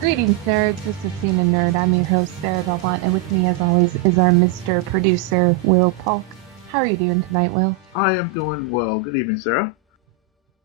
Greetings, nerds. This is Scene and Nerd. I'm your host, Sarah.minute, and with me, as always, is our Mr. Producer, Will Polk. How are you doing tonight, Will? I am doing well. Good evening, Sarah.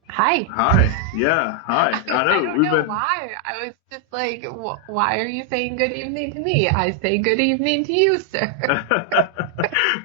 Hi. Hi. Yeah, hi. I know. I don't know why. I was just like, why are you saying good evening to me? I say good evening to you, sir.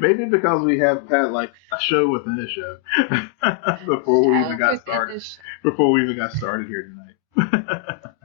Maybe because we have had like a show within a show before we even got started. Before we even got started here tonight.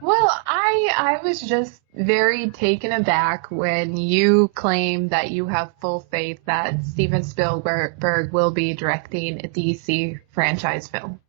Well, I was just very taken aback when you claimed that you have full faith that Steven Spielberg will be directing a DC franchise film.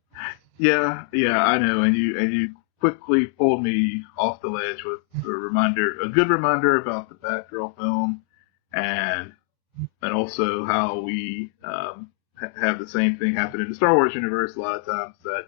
Yeah, I know, and you quickly pulled me off the ledge with a good reminder about the Batgirl film, and also how we have the same thing happen in the Star Wars universe a lot of times. That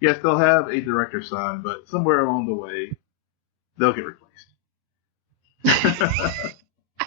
yes, they'll have a director's son, but somewhere along the way, they'll get replaced.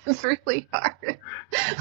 It's really hard.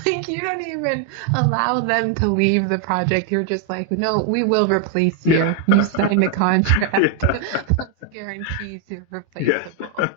Like, you don't even allow them to leave the project. You're just like, no, we will replace you. Yeah. You signed a contract. Yeah. That guarantees you're replaceable. Yes.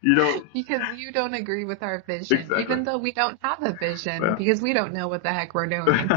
You don't. Because you don't agree with our vision, exactly. Even though we don't have a vision, because we don't know what the heck we're doing.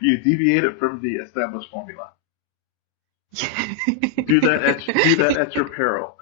You deviated from the established formula. Do that at your peril.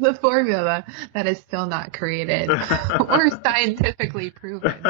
The formula that is still not created or scientifically proven.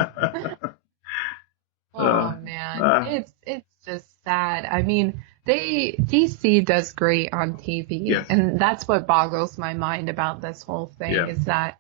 Oh man, it's just sad. I mean, DC does great on TV, yes. And that's what boggles my mind about this whole thing is that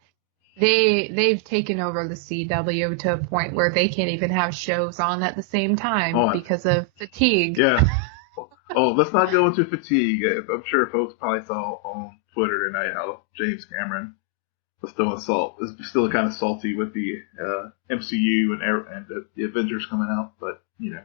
they've taken over the CW to a point where they can't even have shows on at the same time because of fatigue. Yeah. Oh, let's not go into fatigue. I'm sure folks probably saw on Twitter tonight how James Cameron was still kind of salty with the MCU and the Avengers coming out, but you know.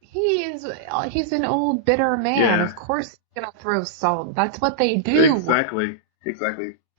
He's an old bitter man. Yeah. Of course he's gonna throw salt. That's what they do. Exactly.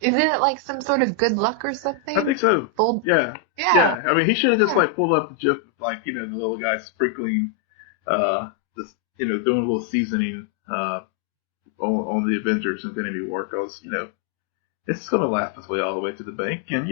Isn't it like some sort of good luck or something? I think so. Yeah. I mean, he should have just pulled up the GIF, the little guy sprinkling, doing a little seasoning on the Avengers Infinity War, because it's going to laugh its way all the way to the bank, and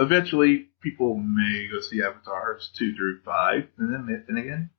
eventually people may go see Avatars 2 through 5, and then again,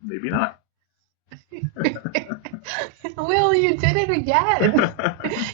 maybe not. Will, you did it again.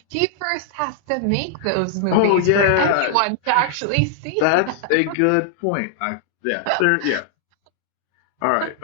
He first has to make those movies for anyone to actually see. That's a good point. All right.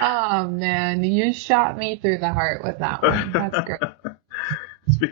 Oh man, you shot me through the heart with that one. That's great.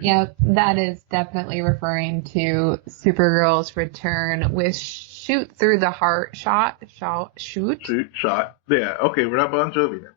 Yep, that is definitely referring to Supergirl's return with shoot through the heart shot. Yeah, okay, we're not Bon Jovi now.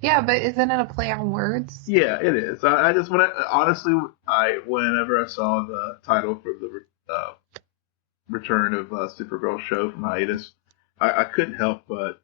Yeah, but isn't it a play on words? Yeah, it is. I just whenever I saw the title for the return of Supergirl show from hiatus, I couldn't help but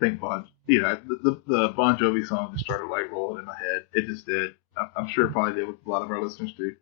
think the Bon Jovi song just started rolling in my head. It just did. I'm sure it probably did with a lot of our listeners too.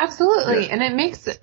Absolutely, yeah. And it makes it.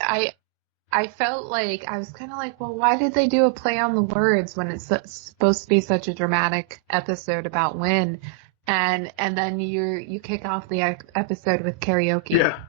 I felt like I was kind of like, well, why did they do a play on the words when it's supposed to be such a dramatic episode about Win, and then you kick off the episode with karaoke. Yeah.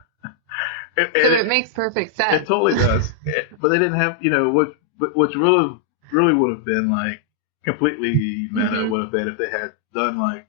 So it makes perfect sense. It totally does. But they didn't have, what really would have been completely meta would have been if they had done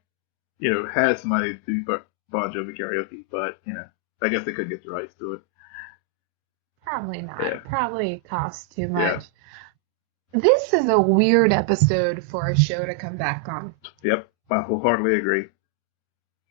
had somebody do Bon Jovi karaoke, but I guess they couldn't get the rights to it. Probably not. Yeah. Probably costs too much. Yeah. This is a weird episode for a show to come back on. Yep, I wholeheartedly agree.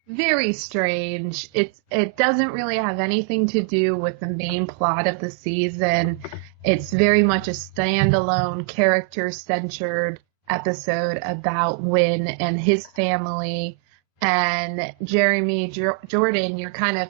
Very strange. It doesn't really have anything to do with the main plot of the season. It's very much a standalone, character-centered episode about Win and his family. And Jeremy Jordan, you're kind of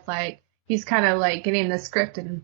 he's kind of getting the script and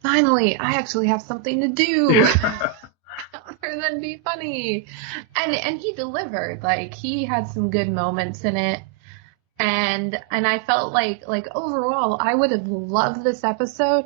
finally, I actually have something to do other than be funny. And he delivered. He had some good moments in it. And I felt like overall, I would have loved this episode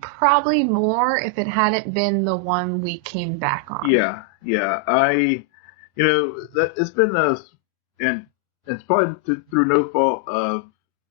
probably more if it hadn't been the one we came back on. Yeah. that it's been and it's probably through no fault of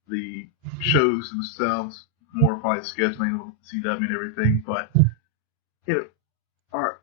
the shows themselves, more probably scheduling with CW and everything, but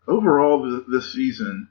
overall this season,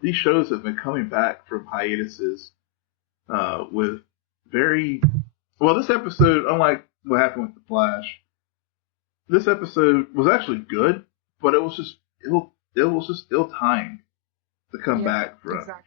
these shows have been coming back from hiatuses with this episode, unlike what happened with the Flash, this episode was actually good, but it was just ill-timed to come back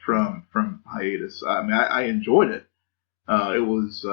from hiatus. I mean, I enjoyed it. It was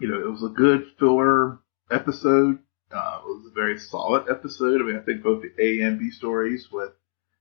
it was a good filler episode. It was a very solid episode. I mean, I think both the A and B stories with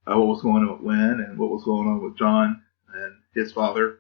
what was going on with Lynn and what was going on with John and his father,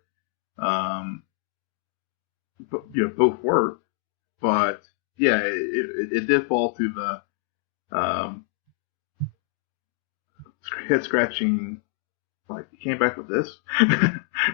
both worked. But yeah, it did fall through the head scratching. Like, you came back with this?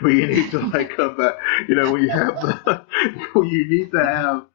Well, you need to come back. When you have you need to have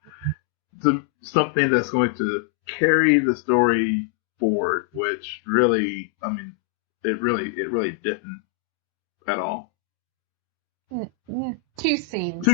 something that's going to carry the story forward, which really, I mean, it really didn't at all. Yeah. Two scenes.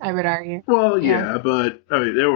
I would argue. Well, yeah, but I mean, it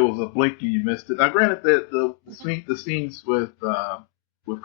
was a blink and you missed it. Now, granted that the scenes with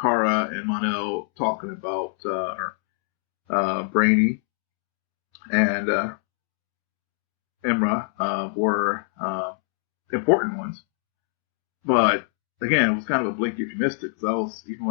Kara and Mon-El talking about Brainy and Imra were important ones, but again, it was kind of a blink if you missed it, because I was, even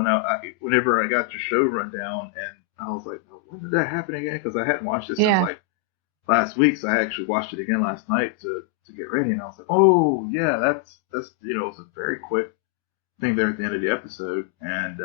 whenever I got your show rundown, and I was like, well, when did that happen again? Because I hadn't watched it since last week, so I actually watched it again last night to get ready, and I was like, oh yeah, that's it was a very quick thing there at the end of the episode, and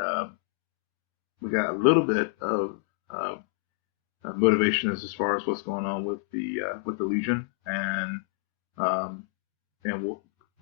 we got a little bit of motivation as far as what's going on with the Legion and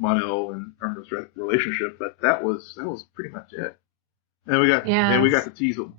Mon-El and Irma's relationship, but that was pretty much it. And we got the tease, with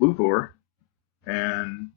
Luthor and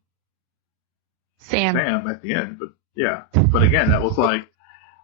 Sam at the end. But yeah, but again, that was I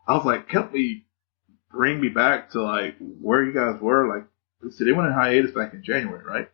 was like, help me, bring me back to where you guys were. Like, let's see, they went in hiatus back in January, right?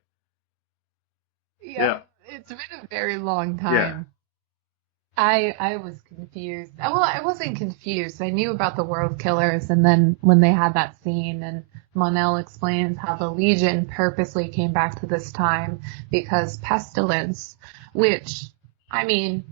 Yeah. It's been a very long time. Yeah. I was confused. Well, I wasn't confused. I knew about the World Killers, and then when they had that scene and Mon-El explains how the Legion purposely came back to this time because Pestilence, which, I mean,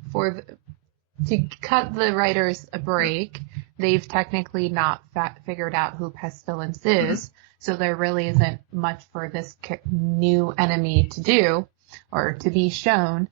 to cut the writers a break, they've technically not figured out who Pestilence is, so there really isn't much for this new enemy to do or to be shown.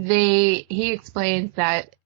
He explains that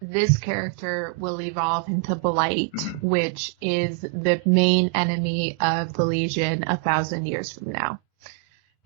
this character will evolve into Blight, which is the main enemy of the Legion 1,000 years from now.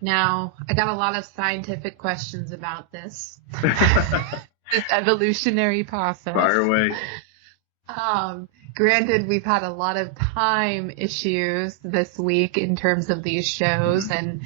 Now, I got a lot of scientific questions about this. This evolutionary process. Fire away. Granted, we've had a lot of time issues this week in terms of these shows and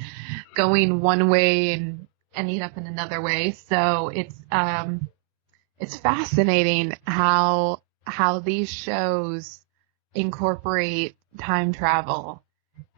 going one way and ending up in another way. So it's fascinating how these shows incorporate time travel.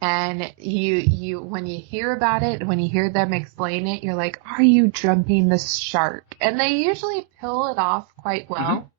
And you when you hear about it, when you hear them explain it, you're like, are you jumping the shark? And they usually pull it off quite well.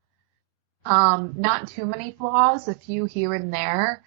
Not too many flaws, a few here and there.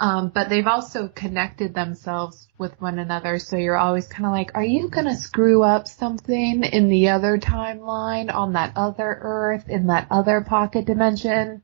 But they've also connected themselves with one another, so you're always kind of like, are you going to screw up something in the other timeline, on that other Earth, in that other pocket dimension?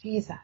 Jesus.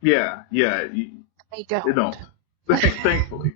Yeah. They don't. They don't. Thankfully.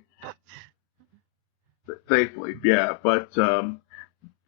Thankfully, yeah. But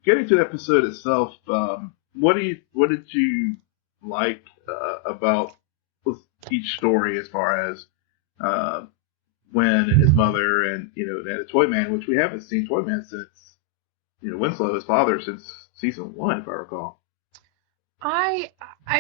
getting to the episode itself, what did you like about each story as far as Wynn and his mother and the Toyman, which we haven't seen Toyman since Winslow, his father, since season 1, if I recall. I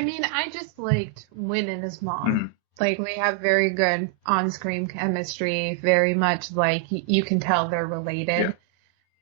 mean, I just liked Wynn and his mom. Like, they have very good on-screen chemistry, very much you can tell they're related. Yeah.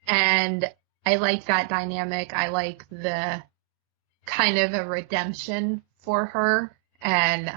And I like that dynamic. I like the kind of a redemption for her, and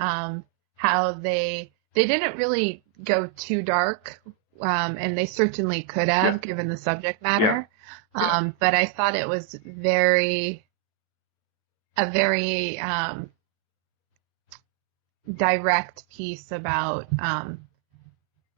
how they didn't really go too dark and they certainly could have given the subject matter. But I thought it was a very direct piece about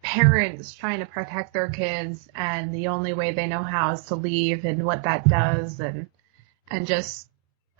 parents trying to protect their kids, and the only way they know how is to leave, and what that does, and just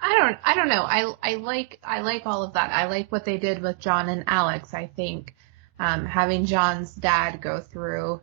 I don't know. I like all of that. I like what they did with John and Alex. I think having John's dad go through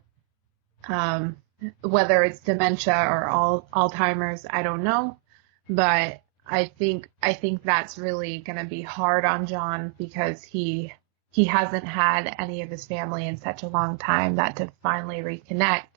whether it's dementia or Alzheimer's, I don't know, but I think that's really going to be hard on John, because he hasn't had any of his family in such a long time, that to finally reconnect.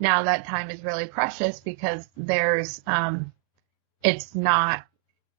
Now that time is really precious, because there's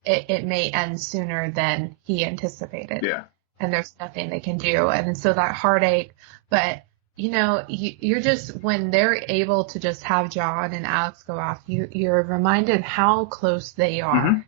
it may end sooner than he anticipated. Yeah. And there's nothing they can do. And so that heartache, but you're just, when they're able to just have John and Alex go off, you're reminded how close they are. Mm-hmm.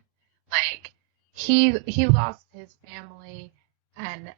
Like he lost his family, and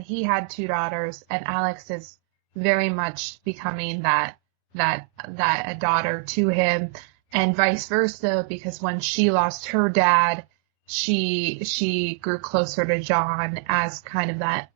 he had 2 daughters, and Alex is very much becoming that a daughter to him, and vice versa, because when she lost her dad, she grew closer to John as kind of that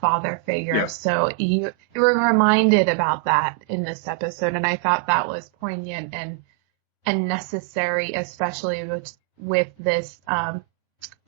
father figure. Yeah. So you were reminded about that in this episode, and I thought that was poignant and necessary, especially with this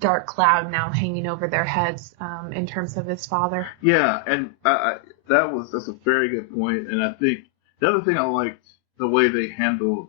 dark cloud now hanging over their heads in terms of his father. Yeah, and that's a very good point. And I think the other thing I liked, the way they handled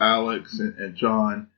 Alex and John,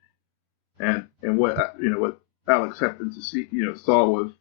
and what Alex happened to see, saw with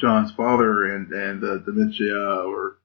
John's father and the dementia or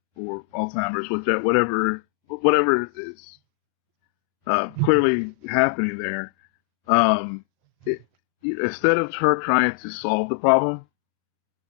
Alzheimer's, whatever it is, clearly happening there. Instead of her trying to solve the problem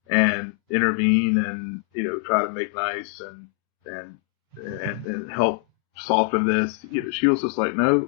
and intervene and try to make nice and help soften this, she was just like, no,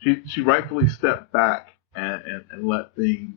she rightfully stepped back and let things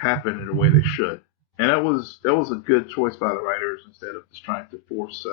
happen in the way they should. And that was a good choice by the writers, instead of just trying to force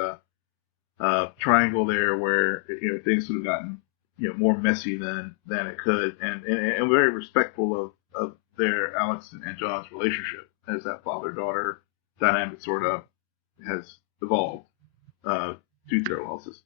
a triangle there where things would have gotten more messy than it could, and very respectful of their Alex and John's relationship as that father-daughter dynamic sort of has evolved due to their losses.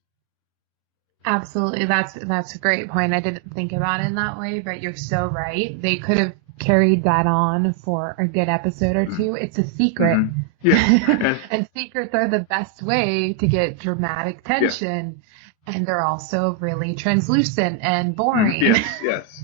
Absolutely. That's a great point. I didn't think about it in that way, but you're so right. They could have carried that on for a good episode or two. It's a secret. Mm-hmm. Yeah. And secrets are the best way to get dramatic tension. Yeah. And they're also really translucent and boring. Yes.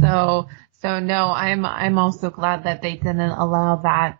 So no, I'm also glad that they didn't allow that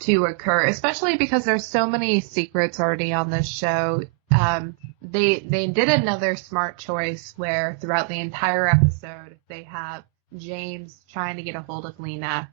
to occur, especially because there's so many secrets already on this show. They did another smart choice where throughout the entire episode they have James trying to get a hold of Lena,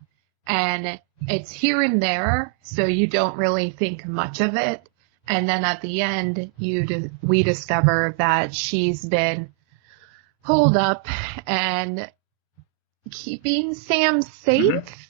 and it's here and there, so you don't really think much of it. And then at the end, we discover that she's been holed up and keeping Sam safe. Mm-hmm.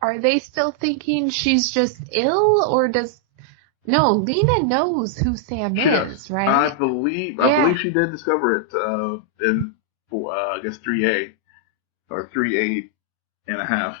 Are they still thinking she's just ill, or no, Lena knows who Sam is, right? I believe she did discover it in I guess 3A or 3A and a half.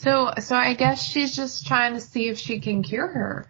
So I guess she's just trying to see if she can cure her.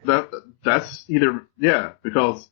That's either, because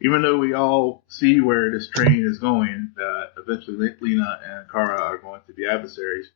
even though we all see where this train is going, that eventually Lena and Kara are going to be adversaries.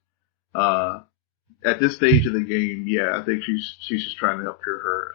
At this stage of the game, I think she's just trying to help cure her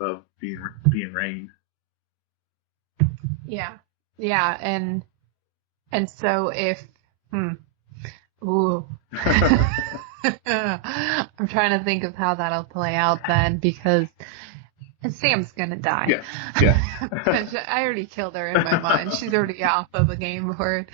of being Rain. Yeah, and so if I'm trying to think of how that'll play out then, because Sam's gonna die. Yeah. I already killed her in my mind. She's already off of the game board,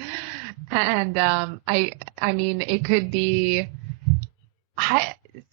and I mean, it could be.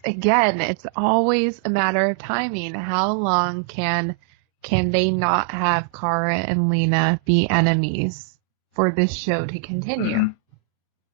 Again, it's always a matter of timing. How long can they not have Kara and Lena be enemies for this show to continue? Mm-hmm.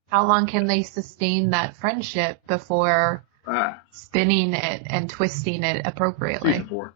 How long can they sustain that friendship before spinning it and twisting it appropriately. Season 4.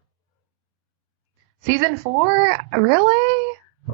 Season 4? Really? I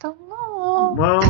don't know. Well,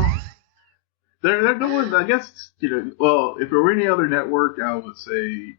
they're doing, I guess, well, if it were any other network, I would say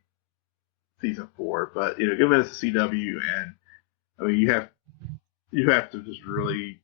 season 4, but, given it's a CW, and, I mean, you have to just really,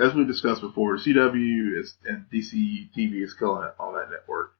as we discussed before, CW and DC TV is killing it on that network.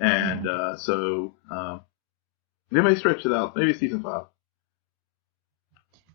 And, so, they may stretch it out, maybe season 5.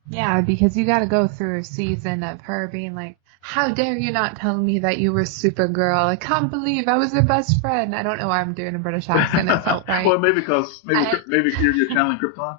Yeah, because you gotta go through a season of her being like, how dare you not tell me that you were Supergirl? I can't believe I was your best friend. I don't know why I'm doing a British accent. It felt right. Well, maybe because maybe you're channeling Krypton.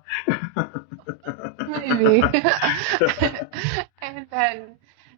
Maybe.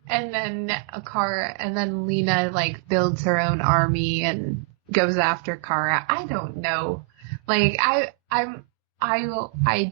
and then Lena like builds her own army and goes after Kara. I don't know. Like I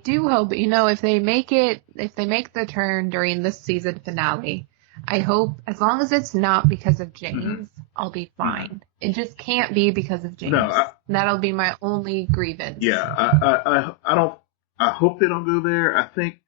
do hope, if they make the turn during this season finale, I hope, as long as it's not because of James, I'll be fine. It just can't be because of James. No, that'll be my only grievance. Yeah, I hope they don't go there. I think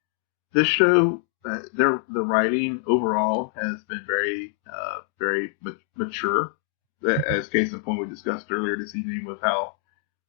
this show, the writing overall has been very, very mature. As case in point, we discussed earlier this evening with how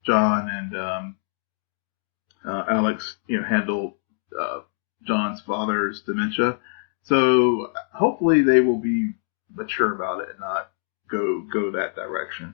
John and Alex, handled John's father's dementia. So hopefully they will be mature about it and not go that direction.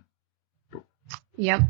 Yep.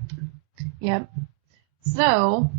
So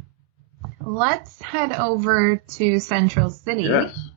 let's head over to Central City. Yes.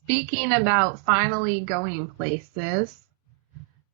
Speaking about finally going places,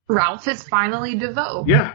Ralph is finally DeVoe. Yeah.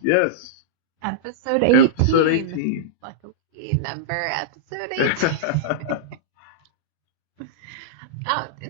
Yes. Episode 18. Episode 18. Luckily, episode 18.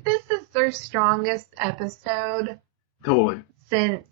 This is their strongest episode. Totally. Since,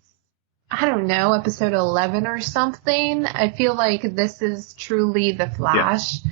I don't know, episode 11 or something. I feel like this is truly the Flash. Yeah.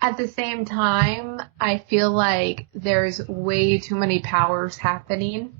At the same time, I feel like there's way too many powers happening,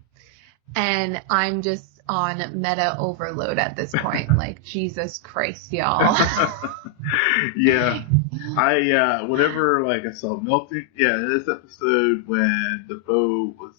and I'm just on meta overload at this point. Like, Jesus Christ, y'all. Yeah. Whenever, I saw melting, in this episode when DeVoe was,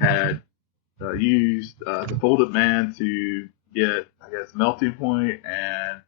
had used the Folded Man to get, I guess, melting point, and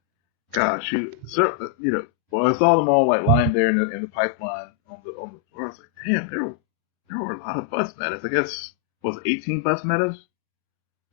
gosh, well, I saw them all lying there in the pipeline on the floor. I was like, damn, there were a lot of bus metas. I guess was it 18 bus metas?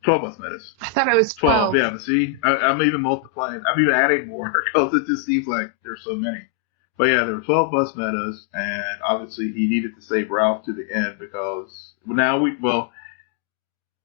12 bus metas. I thought it was 12. Yeah, but see, I'm even multiplying. I'm even adding more because it just seems like there's so many. But yeah, there were 12 bus metas, and obviously he needed to save Ralph to the end because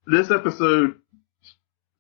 this episode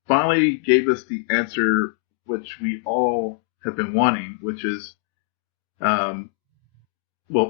finally gave us the answer which we all have been wanting, which is, at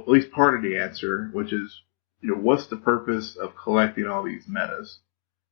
least part of the answer, which is, what's the purpose of collecting all these metas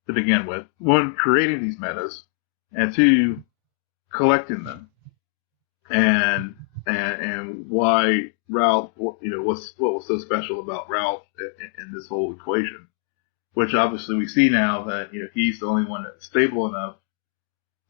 to begin with? One, creating these metas, and two, collecting them, and why Ralph, what was so special about Ralph in this whole equation, which obviously we see now that, he's the only one that's stable enough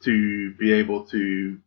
to be able to,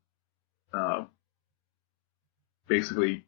basically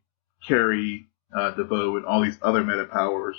carry DeVoe and all these other meta powers,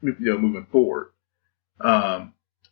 moving forward.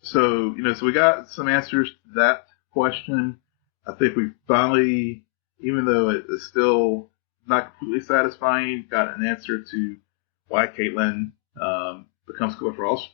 So we got some answers to that question. I think we finally, even though it is still not completely satisfying, got an answer to why Caitlin becomes Killer Frost.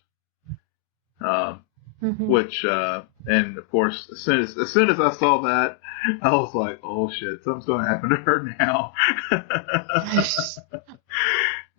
Which, and of course, as soon as I saw that, I was like, oh shit, something's going to happen to her now.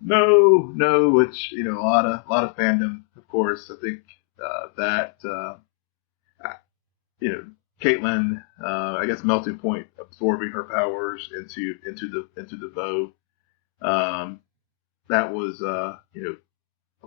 No, which, a lot of fandom, of course. I think, Caitlin, I guess Melting Point absorbing her powers into the bow. That was, a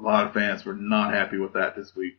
lot of fans were not happy with that this week.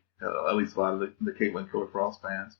At least a lot of the Caitlin Killer Frost fans.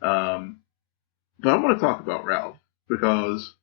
But I want to talk about Ralph because,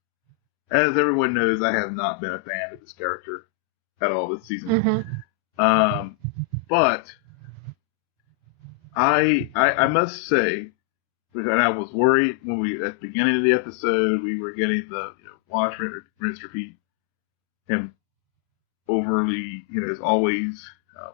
as everyone knows, I have not been a fan of this character at all this season. But I must say, and I was worried when at the beginning of the episode, we were getting the, wash, rinse, repeat, him overly, is always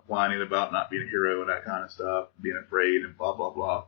whining about not being a hero and that kind of stuff, being afraid and blah, blah, blah.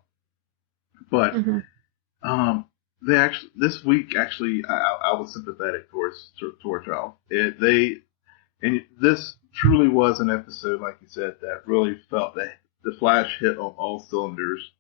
But, this week, I was sympathetic towards Ralph. And this truly was an episode, like you said, that really felt that the Flash hit on all cylinders,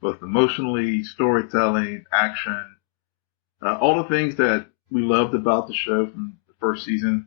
both emotionally, storytelling, action, all the things that we loved about the show from the first season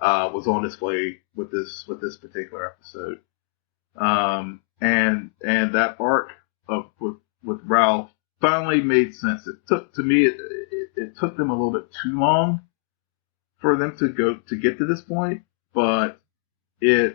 was on display with this particular episode. And that arc with Ralph finally made sense. It took them a little bit too long for them to get to this point, but is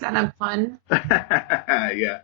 that a pun? Yeah.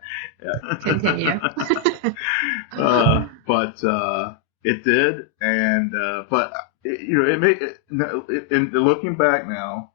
Continue. But it did, and but it made and looking back now,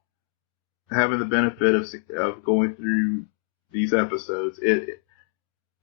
having the benefit of going through these episodes, it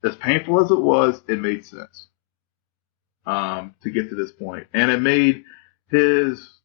as painful as it was, it made sense to get to this point, and it made his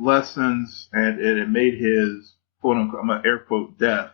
lessons and it made his quote unquote, I'm gonna air quote, death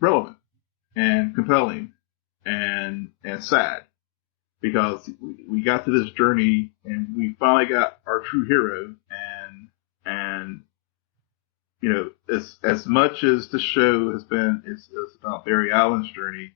relevant and compelling and sad, because we got to this journey and we finally got our true hero, and as much as the show has been it's about Barry Allen's journey,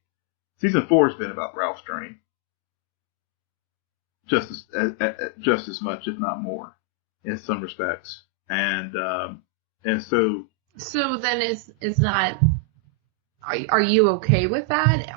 season 4 has been about Ralph's journey just as much, if not more, in some respects. And so then is not, are you okay with that?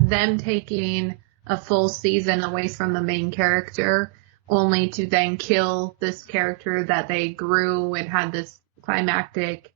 Them taking a full season away from the main character only to then kill this character that they grew and had this climactic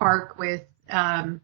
arc with, and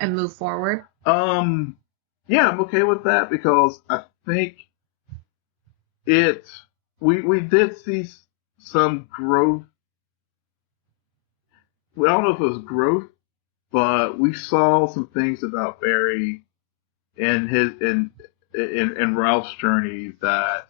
move forward? Yeah, I'm okay with that, because I think we did see some growth. I don't know if it was growth, but we saw some things about Barry and in Ralph's journey that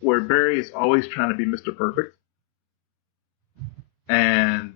where Barry is always trying to be Mr. Perfect, and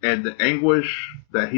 the anguish that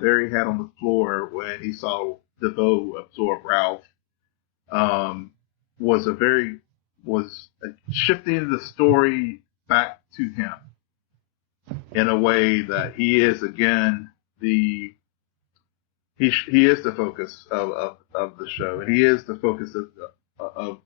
Barry had on the floor when he saw DeVoe absorb Ralph was shifting the story back to him in a way that he is again he is the focus of the show, and he is the focus of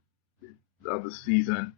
the season,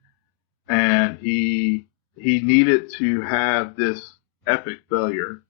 and he needed to have this epic failure,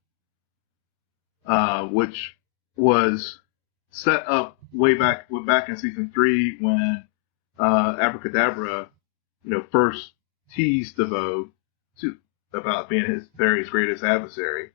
which was set up way back in season 3 when Abracadabra, first teased DeVoe about being Barry's greatest adversary.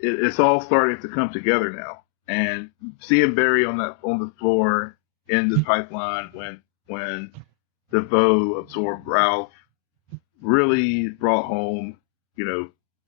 It's all starting to come together now, and seeing Barry on the floor in the pipeline when DeVoe absorbed Ralph really brought home,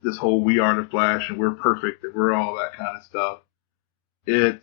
this whole "we are the Flash and we're perfect and we're all that kind of stuff." It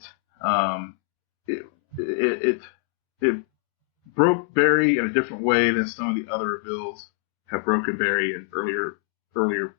broke Barry in a different way than some of the other reveals have broken Barry in earlier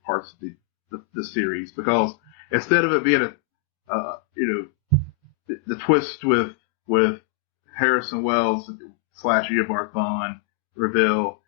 parts of the series, because instead of it being the twist with Harrison Wells / Eobard Thawne reveal,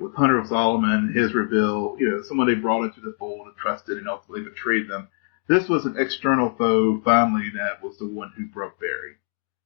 with Hunter of Solomon, his reveal, someone they brought into the fold and trusted and ultimately betrayed them. This was an external foe, finally, that was the one who broke Barry.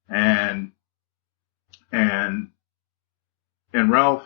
And Ralph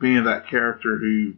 being that character who,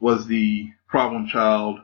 was the problem child,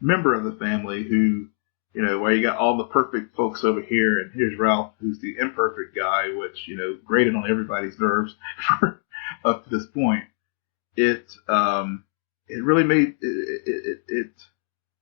member of the family who, where you got all the perfect folks over here, and here's Ralph, who's the imperfect guy, which, grated on everybody's nerves for up to this point. It really made,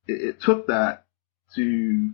it took that to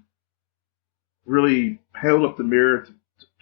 really hold up the mirror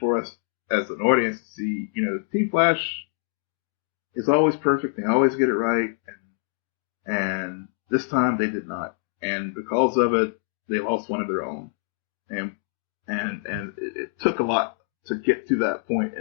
for us as an audience to see, Team Flash is always perfect. They always get it right, and this time they did not. And because of it, they lost one of their own. And it took a lot to get to that point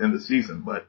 in the season, but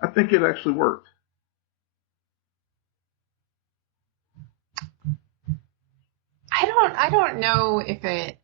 I think it actually worked. I don't know if it.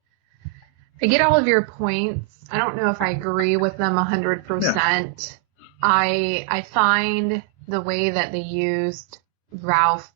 I get all of your points. I don't know if I agree with them 100%. I find the way that they used Ralph.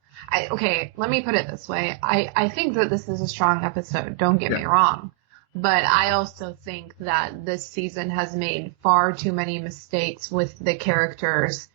Okay, let me put it this way. I think that this is a strong episode. Don't get me wrong. But I also think that this season has made far too many mistakes with the characters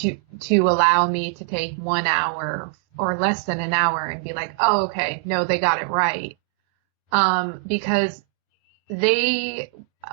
to allow me to take 1 hour or less than an hour and be like, oh, okay, no, they got it right. Because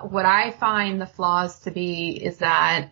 what I find the flaws to be is that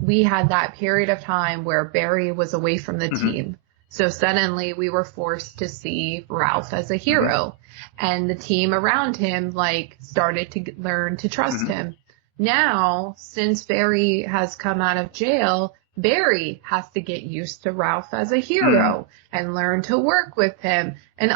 we had that period of time where Barry was away from the team. So suddenly we were forced to see Ralph as a hero, and the team around him started to learn to trust him. Now, since Barry has come out of jail, Barry has to get used to Ralph as a hero and learn to work with him. And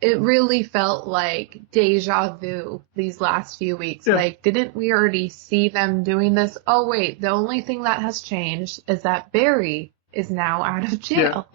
it really felt like deja vu these last few weeks. Didn't we already see them doing this? Oh wait, the only thing that has changed is that Barry is now out of jail.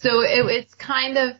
So it's kind of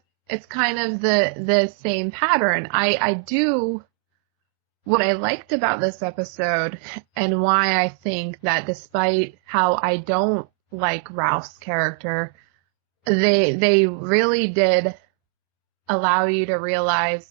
the same pattern. What I liked about this episode and why I think that despite how I don't like Ralph's character, they really did allow you to realize,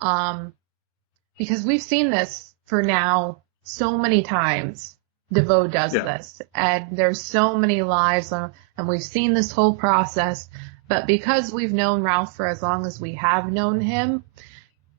because we've seen this for now so many times. DeVoe does this, and there's so many lives, and we've seen this whole process, but because we've known Ralph for as long as we have known him,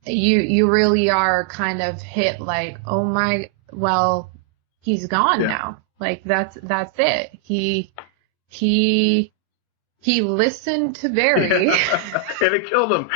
you really are kind of hit like, oh my, well, he's gone now. That's it. He listened to Barry. And it killed him.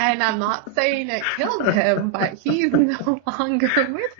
And I'm not saying it killed him, but he's no longer with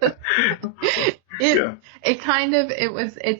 us. It's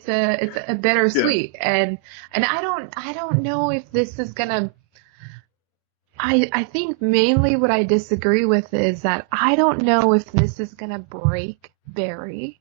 a bittersweet. And I don't know if this is gonna, I think mainly what I disagree with is that I don't know if this is gonna break Barry.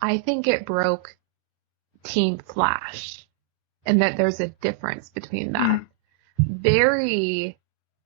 I think it broke Team Flash, and that there's a difference between that. Barry,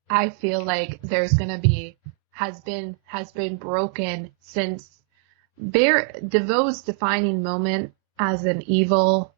I feel like there's gonna be, has been broken since DeVoe's defining moment as an evil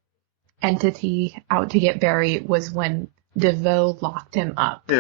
entity out to get Barry was when DeVoe locked him up.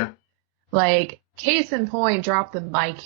Case in point, drop the mic.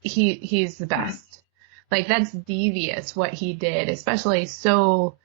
He's the best. That's devious what he did, especially so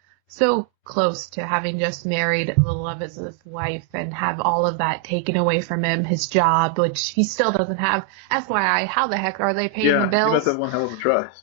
close to having just married the love of his wife and have all of that taken away from him, his job, which he still doesn't have. FYI, how the heck are they paying the bills? He must have one hell of a trust.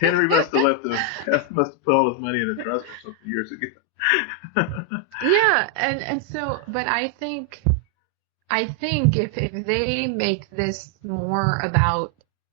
Henry must have put all his money in a trust or something years ago. and so, but I think if they make this more about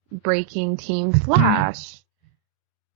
breaking Team Flash,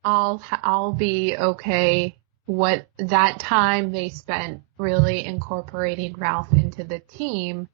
I'll be okay. What that time they spent really incorporating Ralph into the team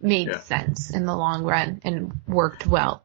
made sense in the long run and worked well.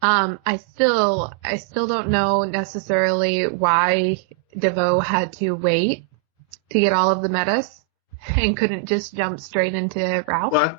I still don't know necessarily why DeVoe had to wait to get all of the metas and couldn't just jump straight into Ralph. I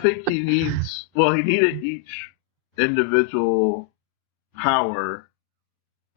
think he needed each individual power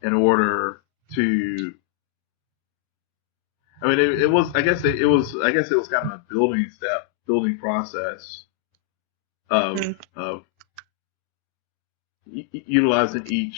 in order to, I mean, it was kind of a building process of utilizing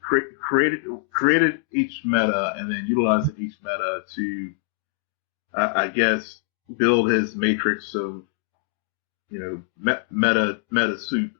created each meta and then utilizing each meta to, I guess, build his matrix of, meta soup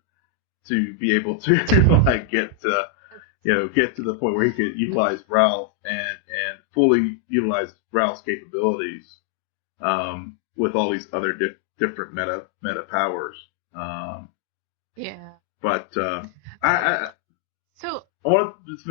to be able to get to the point where he could utilize Ralph and fully utilize Ralph's capabilities, with all these other different meta powers. But I want to just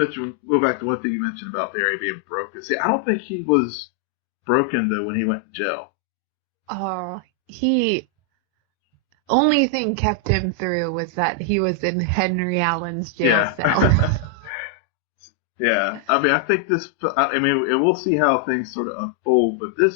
go back to one thing you mentioned about Barry being broken. See, I don't think he was broken though when he went to jail. Oh, only thing kept him through was that he was in Henry Allen's jail cell. Yeah, I mean, I think we'll see how things sort of unfold, but the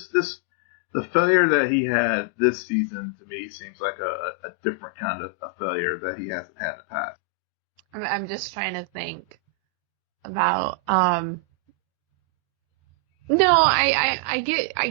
failure that he had this season to me seems like a different kind of a failure that he hasn't had in the past. I'm just trying to think about, no, I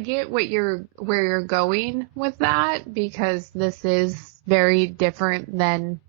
get where you're going with that, because this is very different than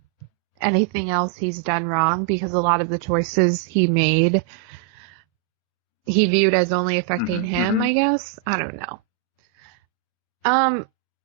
anything else he's done wrong, because a lot of the choices he made, he viewed as only affecting him, I guess. I don't know.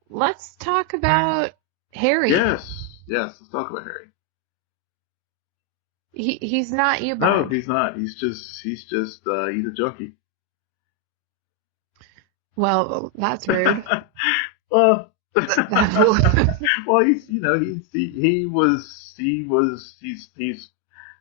Let's talk about Harry. Yes, let's talk about Harry. He's not Eobard. No, he's not. He's a junkie. Well, that's rude. Well, he's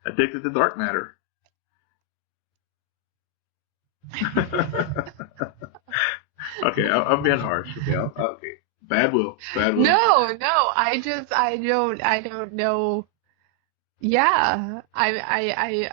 addicted to dark matter. Okay, I'm being harsh. Okay, bad will. No, I don't know. Yeah, I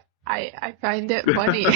find it funny. What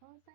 was I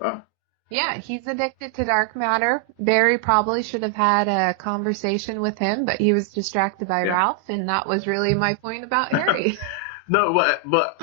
gonna say? Yeah, he's addicted to dark matter. Barry probably should have had a conversation with him, but he was distracted by Ralph, and that was really my point about Harry. No, but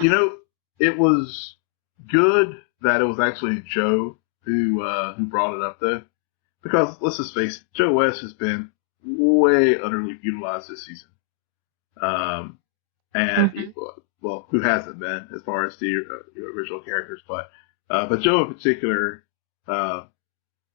it was good that it was actually Joe who brought it up though, because let's just face it, Joe West has been way utterly utilized this season. Well, who hasn't been as far as the original characters, but Joe in particular,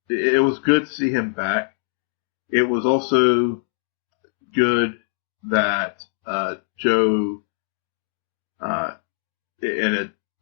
it was good to see him back. It was also good that Joe,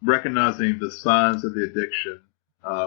recognizing the signs of the addiction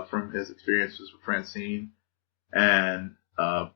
from his experiences with Francine, and I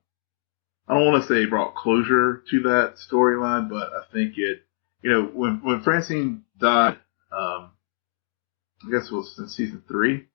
don't want to say brought closure to that storyline, but I think it, when Francine died, I guess it was in season 3,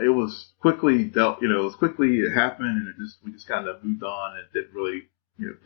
it was quickly it happened, and we just kind of moved on and didn't really,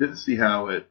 didn't see how it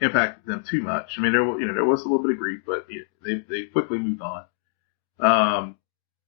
impacted them too much. I mean, there was a little bit of grief, but they quickly moved on.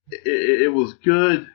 It was good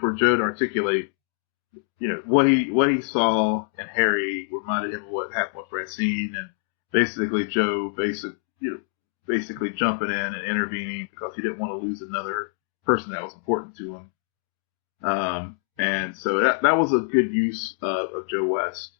for Joe to articulate, what he saw in Harry reminded him of what happened with Francine, and basically Joe basically jumping in and intervening because he didn't want to lose another person that was important to him. And so that was a good use of Joe West,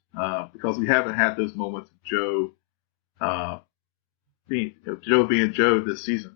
because we haven't had those moments of Joe being Joe this season.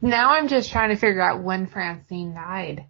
Now I'm just trying to figure out when Francine died.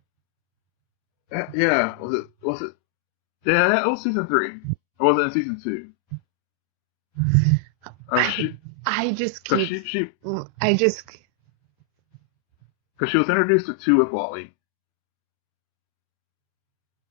Yeah, was it? Yeah, that was season 3. Or was it in season 2? Because she was introduced to 2 with Wally.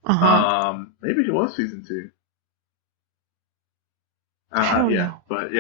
Maybe it was season 2. I don't know. But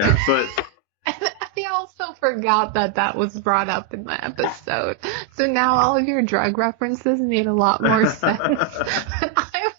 I also forgot that was brought up in the episode. So now all of your drug references made a lot more sense. I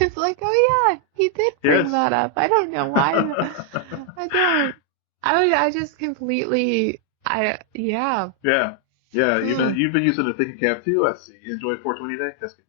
was like, oh yeah, he did bring that up. I don't know why. I just completely, yeah. Yeah. Yeah, you've been using the thinking cap too. I see. You enjoy 420 Day? That's good.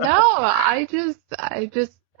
No,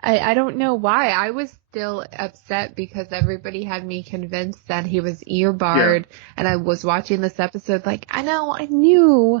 I don't know why. I was still upset because everybody had me convinced that he was Eobard, and I was watching this episode like, I knew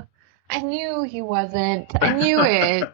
he wasn't. I knew it.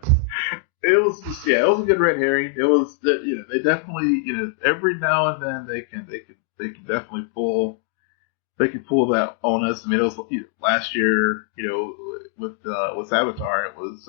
It was a good red herring. It was, they definitely, every now and then they can definitely pull that on us. I mean, it was last year, with Avatar, it was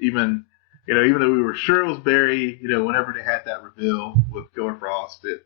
even though we were sure it was Barry, whenever they had that reveal with Killer Frost, it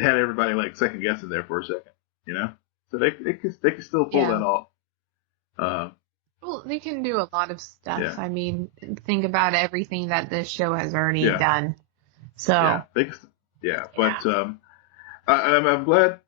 had everybody like second guessing there for a second, so they could still pull that off. Well, they can do a lot of stuff. Yeah. I mean, think about everything that this show has already Yeah. done. So. But I'm glad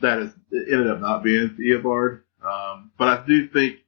that it ended up not being Theobald. But I do think,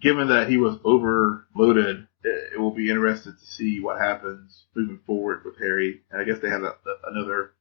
given that he was overloaded, it will be interesting to see what happens moving forward with Harry. And I guess they have another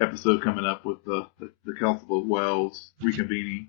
episode coming up with the Council of Wells reconvening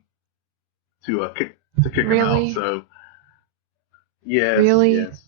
to kick him out. So, yes, really? Yes.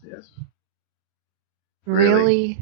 Really?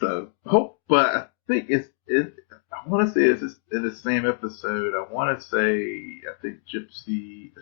So hope, but I think I want to say it's in the same episode. I want to say I think Gypsy.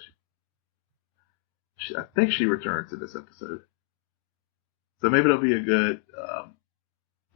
I think she returns in this episode. So maybe it'll be a good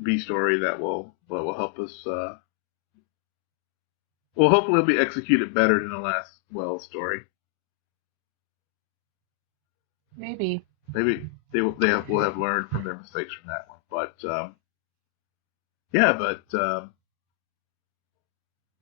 B story that will help us. Well, hopefully it'll be executed better than the last Wells story. Maybe they will have learned from their mistakes from that one. But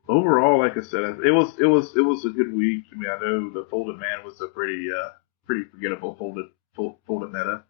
overall, like I said, it was a good week. I mean, I know the Folded Man was a pretty forgettable folded meta,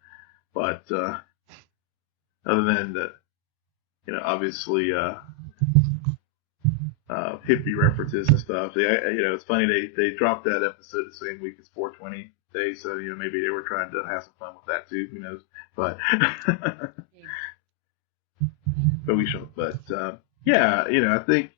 but other than the, obviously hippie references and stuff. It's funny they dropped that episode the same week as 420 Day, so maybe they were trying to have some fun with that too. Who knows? But but we shall. But I think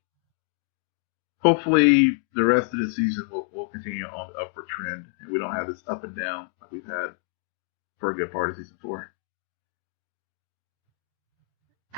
hopefully the rest of the season will continue on the upward trend, and we don't have this up and down like we've had for a good part of season 4.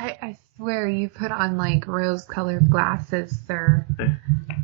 I swear you put on like rose-colored glasses, sir.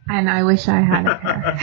And I wish I had a pair.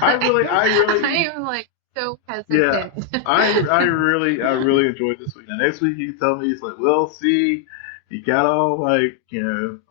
I am like so hesitant. Yeah, I really enjoyed this week. Now next week you can tell me it's like, well, see, you got all like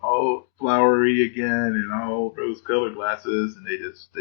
all flowery again and all rose-colored glasses, and they just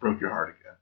broke your heart again.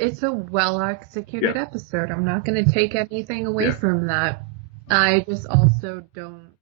It's a well-executed episode. I'm not going to take anything away from that. I just also don't.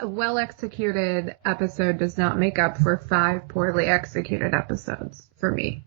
A well-executed episode does not make up for 5 poorly executed episodes for me.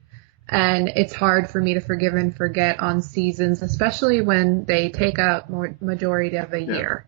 And it's hard for me to forgive and forget on seasons, especially when they take up majority of a year.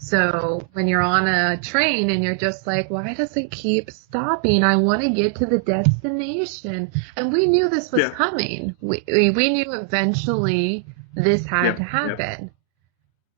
So when you're on a train and you're just like, why does it keep stopping? I want to get to the destination. And we knew this was coming. We knew eventually this had to happen.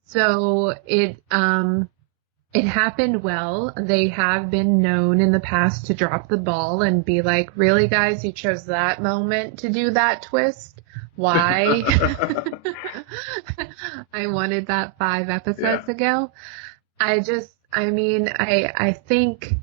So it happened well. They have been known in the past to drop the ball and be like, really, guys, you chose that moment to do that twist? Why? I wanted that 5 episodes ago. I think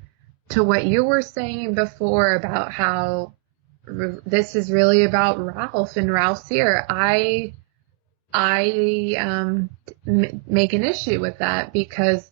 to what you were saying before about how this is really about Ralph and Ralph's here, I make an issue with that because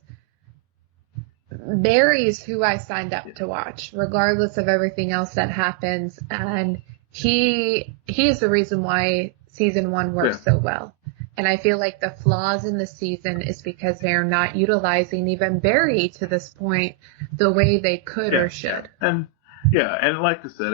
Barry's who I signed up to watch, regardless of everything else that happens, and he is the reason why season 1 works so well. And I feel like the flaws in the season is because they are not utilizing even Barry to this point the way they could or should. And like I said,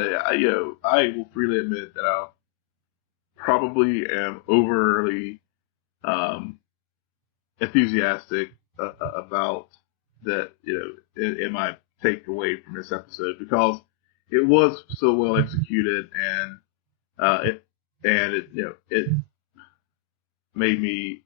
I will freely admit that I probably am overly enthusiastic about that, in my takeaway from this episode, because it was so well executed, and it made me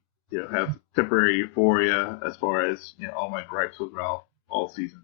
have temporary euphoria as far as all my gripes with Ralph all season.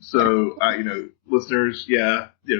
So listeners,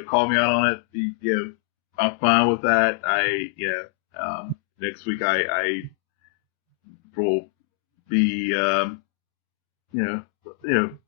call me out on it. I'm fine with that. Next week I will be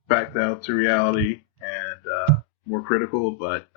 back down to reality and more critical. But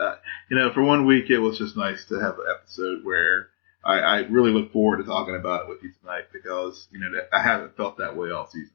for one week it was just nice to have an episode where I really look forward to talking about it with you tonight, because I haven't felt that way all season.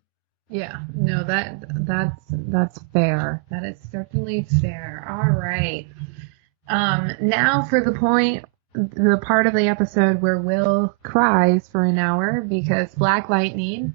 Yeah, no, that's fair. That is certainly fair. All right. Now for the part of the episode where Will cries for an hour because Black Lightning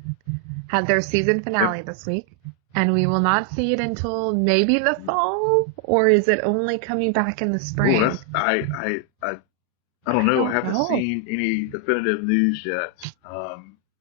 had their season finale this week, and we will not see it until maybe the fall, or is it only coming back in the spring? Oh, I don't know. I haven't seen any definitive news yet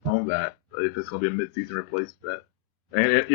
on that. If it's going to be a mid-season replacement, and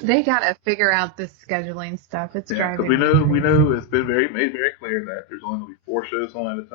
they gotta figure out this scheduling stuff. It's driving me because we crazy. know it's been made very clear that there's only going to be 4 shows on at a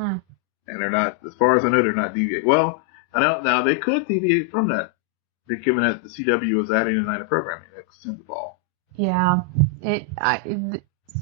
time, and they're not, as far as I know, they're not deviating. Well, I know now they could deviate from that, given that the CW is adding a night of programming next in the fall. Yeah,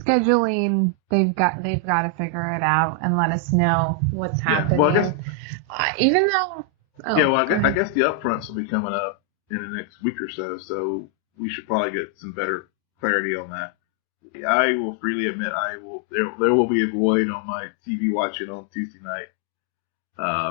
scheduling. They've got to figure it out and let us know what's happening. Well, I guess, even though. I guess the upfronts will be coming up in the next week or so we should probably get some better clarity on that. I will freely admit there will be a void on my TV watching on Tuesday night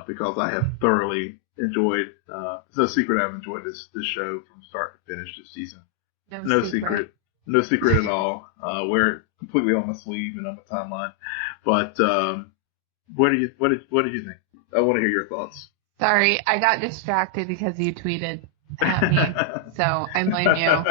because I have thoroughly enjoyed. It's no secret I've enjoyed this show from start to finish this season. No secret at all. Wear it completely on my sleeve and on my timeline. But what did you think? I want to hear your thoughts. Sorry, I got distracted because you tweeted at me, so I blame you.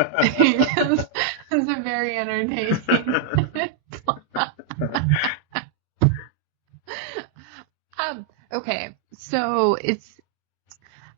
It's very entertaining. Okay, so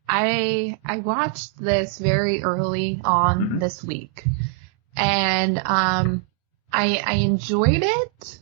I watched this very early on this week, and I enjoyed it.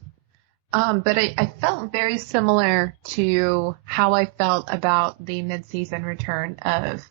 But I felt very similar to how I felt about the mid-season return of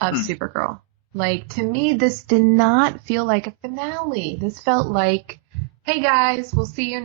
Supergirl. Like, to me, this did not feel like a finale. This felt like, hey guys, we'll see you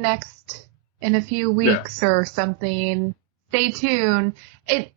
in a few weeks or something. Stay tuned. It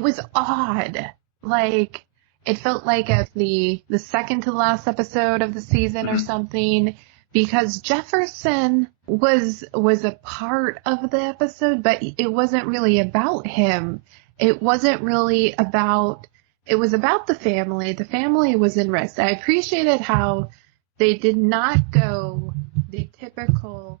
was odd. Like, it felt like the second to last episode of the season or something. Because Jefferson was a part of the episode, but it wasn't really about him. It wasn't really about, it was about the family. The family was in risk. I appreciated how they did not go the typical,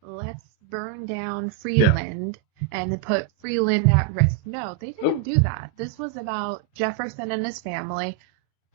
let's burn down Freeland and put Freeland at risk. No, they didn't do that. This was about Jefferson and his family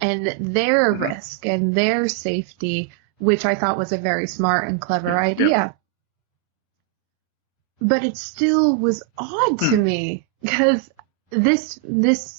and their risk and their safety, which I thought was a very smart and clever idea. Yeah. But it still was odd to me because this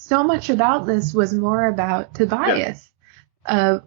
so much about this was more about Tobias,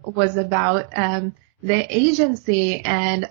was about the agency and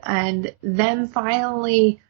them finally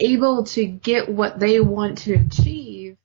able to get what they want to achieve,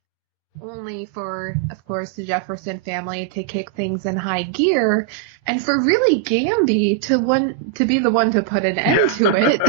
only for, of course, the Jefferson family to kick things in high gear, and for really Gamby to be the one to put an end to it.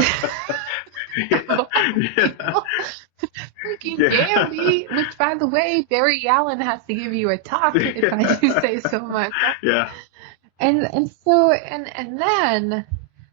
Freaking Gamby, which, by the way, Barry Allen has to give you a talk if I do say so myself. Yeah. And then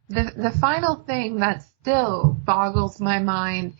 the final thing that still boggles my mind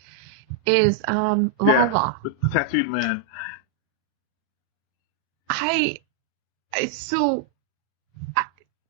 is Lala. The tattooed man.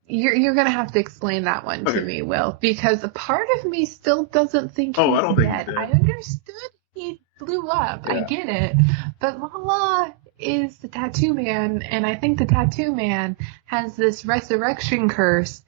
You're gonna have to explain that one to me, Will, because a part of me still doesn't think I he's don't think dead. he's dead. I understood he blew up. Yeah. I get it, but Lala is the tattoo man, and I think the tattoo man has this resurrection curse,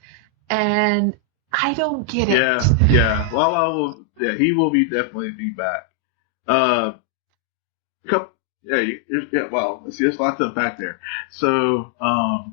and I don't get it. Yeah. Lala he will definitely be back. Wow. There's lots to unpack there. So,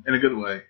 in a good way.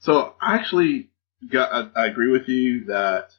So I actually I agree with you that,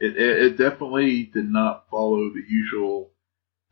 it definitely did not follow the usual,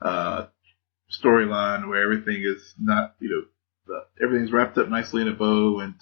storyline where everything is not, everything's wrapped up nicely in a bow and,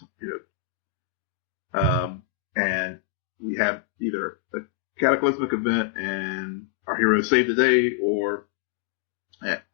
and we have either a cataclysmic event and our heroes save the day, or,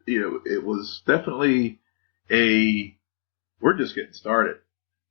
it was definitely we're just getting started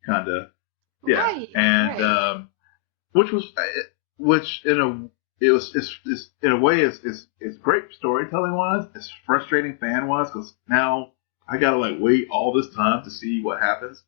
kind of, Right, and right. which in a way is great storytelling wise. It's frustrating fan wise because now I gotta wait all this time to see what happens.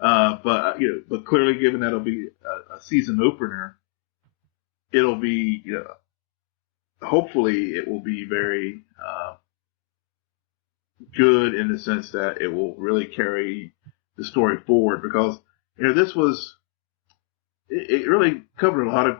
But clearly, given that it'll be a season opener, it'll be, hopefully it will be very good in the sense that it will really carry the story forward, because this was it really covered a lot of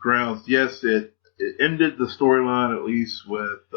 grounds. Yes, it ended the storyline at least with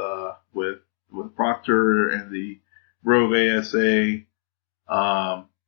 Proctor and the Rove ASA,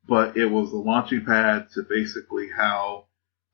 but it was the launching pad to basically how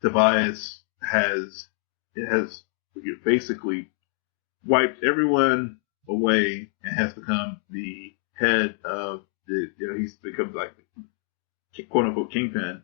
Tobias has basically wiped everyone away and has become the head of he's become like the quote unquote kingpin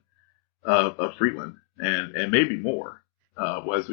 of Freeland and maybe more, as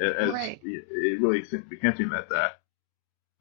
right. It really seems to be hinting at that.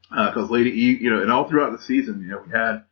Because Lady E, and all throughout the season, we had,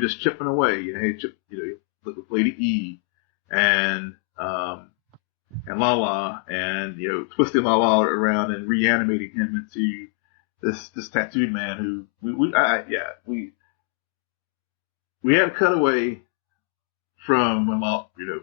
just chipping away, with Lady E and Lala and, twisting Lala around and reanimating him into this tattooed man who we had a cutaway from when,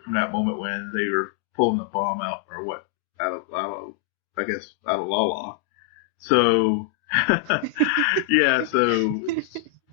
from that moment when they were pulling the bomb out out of Lala. So,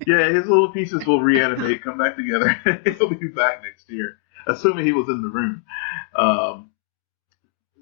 his little pieces will reanimate, come back together. He'll be back next year, assuming he was in the room.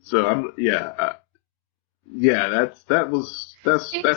That's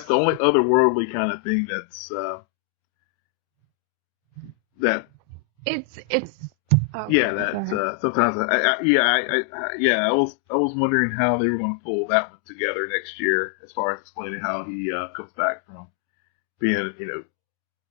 the only otherworldly kind of thing that's that. Sometimes I was wondering how they were going to pull that one together next year, as far as explaining how he comes back from being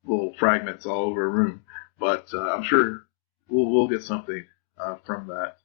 little fragments all over a room. But I'm sure we'll get something from that.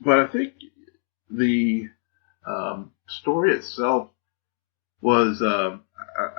But I think the story itself was I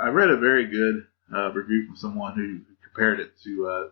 read a very good review from someone who compared it to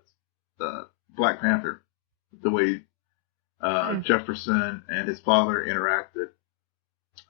Black Panther, the way Jefferson and his father interacted,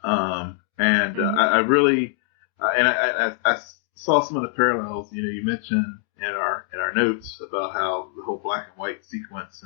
I really I saw some of the parallels. You mentioned in our notes about how the whole black and white sequence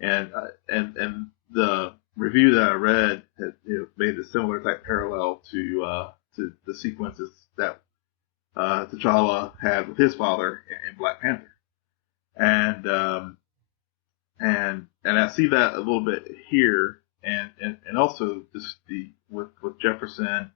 and the review that I read had made a similar type parallel to the sequences that T'Challa had with his father in Black Panther. And I see that a little bit here, and also just with Jefferson.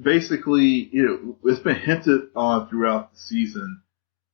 Basically, it's been hinted on throughout the season.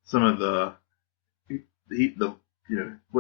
Some of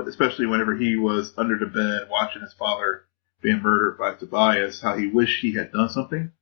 especially whenever he was under the bed watching his father being murdered by Tobias, how he wished he had done something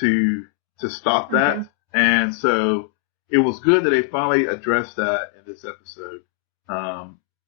to stop that, and so. It was good that they finally addressed that in this episode,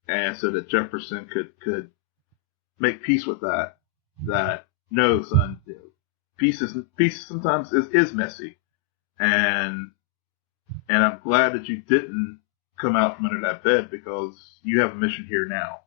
and so that Jefferson could make peace with that. That no, son, peace sometimes is messy, and I'm glad that you didn't come out from under that bed, because you have a mission here now.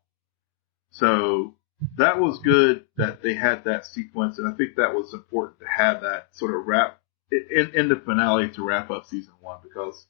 So that was good that they had that sequence, and I think that was important to have that sort of wrap. In the finale to wrap up season 1, because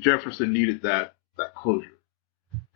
Jefferson needed that closure,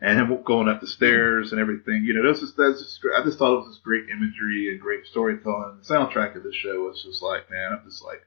and him going up the stairs and everything. That's just great. I just thought it was just great imagery and great storytelling. The soundtrack of the show was just like, man, I'm just like,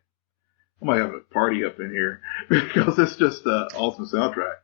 I might have a party up in here because it's just an awesome soundtrack.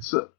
So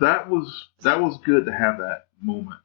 that was good to have that moment.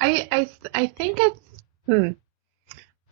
I think it's.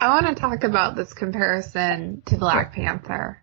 I want to talk about this comparison to Black Panther,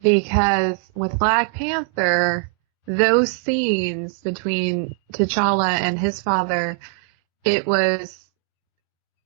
because with Black Panther, those scenes between T'Challa and his father, it was,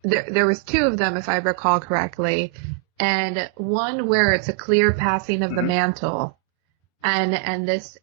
there was 2 of them, if I recall correctly, and one where it's a clear passing of the mantle, and this,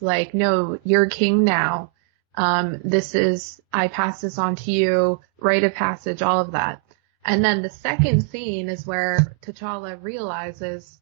like, no, you're king now. I pass this on to you, rite of passage, all of that. And then the second scene is where T'Challa realizes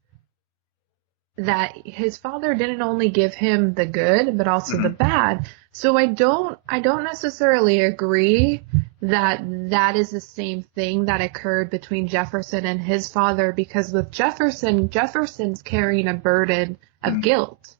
that his father didn't only give him the good, but also the bad. So I don't necessarily agree that is the same thing that occurred between Jefferson and his father, because with Jefferson's carrying a burden of guilt.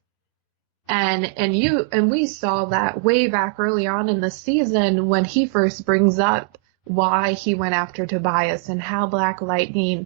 And we saw that way back early on in the season when he first brings up why he went after Tobias and how Black Lightning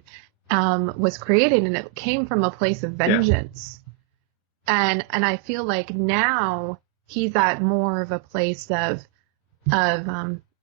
was created, and it came from a place of vengeance. And I feel like now he's at more of a place of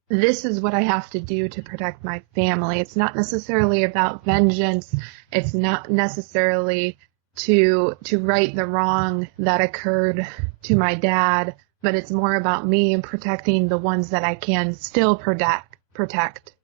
this is what I have to do to protect my family. It's not necessarily about vengeance. It's not necessarily to right the wrong that occurred to my dad, but it's more about me and protecting the ones that I can still protect,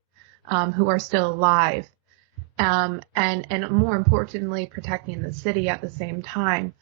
who are still alive. And more importantly, protecting the city at the same time.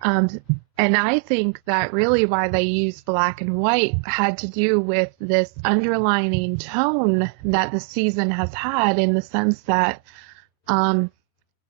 And I think that really why they used black and white had to do with this underlining tone that the season has had, in the sense that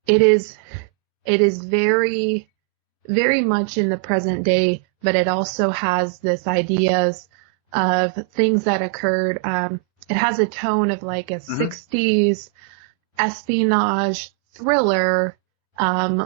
it is very, very much in the present day, but it also has this ideas of things that occurred. It has a tone of like a 60s espionage thriller,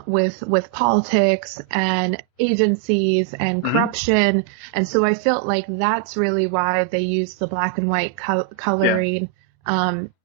with politics and agencies and corruption. And so I felt like that's really why they used the black and white coloring,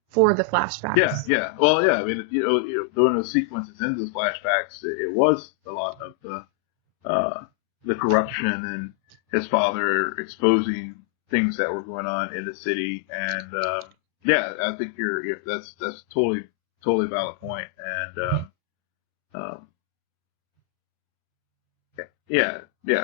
for the flashbacks. Yeah. Well, yeah. I mean, during those sequences in those flashbacks, it was a lot of the corruption and his father exposing things that were going on in the city. And, I think that's totally valid point. And,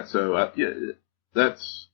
So that's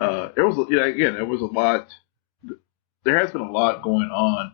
it was again. It was a lot. There has been a lot going on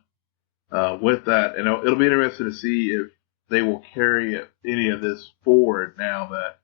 with that, and it'll be interesting to see if they will carry any of this forward now that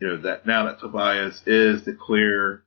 that Tobias is the clear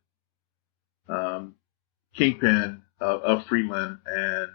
kingpin of Freeland, and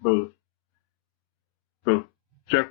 both Jeff,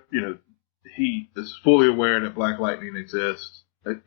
he is fully aware that Black Lightning exists, that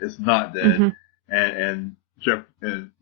it's not dead, and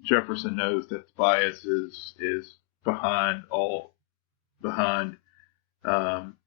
Jefferson knows that Tobias is behind the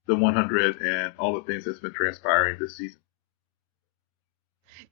100 and all the things that's been transpiring this season.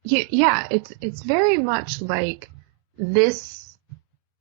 Yeah, it's very much like this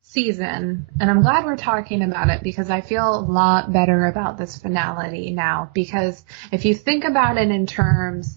season, and I'm glad we're talking about it because I feel a lot better about this finality now, because if you think about it in terms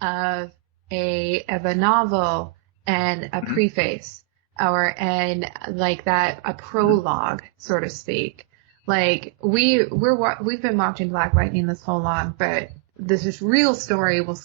of a novel and a preface, and like that, a prologue, so to speak, like we've been watching Black Lightning this whole long, but this real story will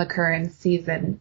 occur in season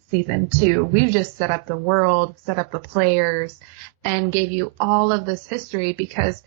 2. We've just set up the world, set up the players, and gave you all of this history, because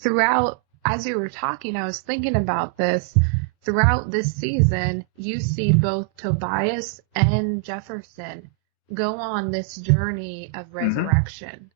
throughout, as you were talking, I was thinking about this, throughout this season, you see both Tobias and Jefferson go on this journey of resurrection,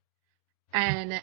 and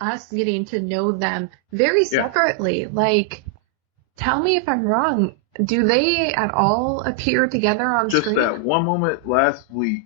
us getting to know them very separately. Like, tell me if I'm wrong. Do they at all appear together on screen? Just that one moment last week,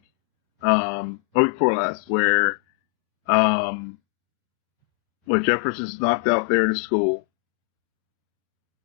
or week before last, where when Jefferson's knocked out there in school,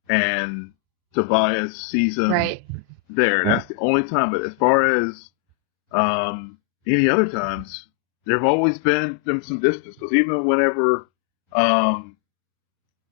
and Tobias sees him there. That's the only time. But as far as any other times, there have always been some distance. Because even whenever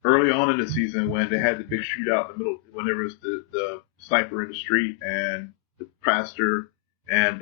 early on in the season, when they had the big shootout in the middle, when there was the sniper in the street and the pastor and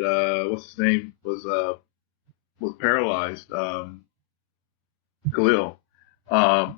what's his name was paralyzed, Khalil. Yeah,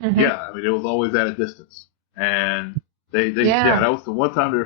I mean, it was always at a distance, and they that was the one time they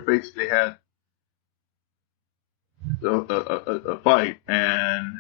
had a fight, and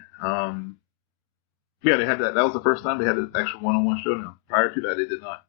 they had that. That was the first time they had an actual one-on-one showdown. Prior to that, they did not.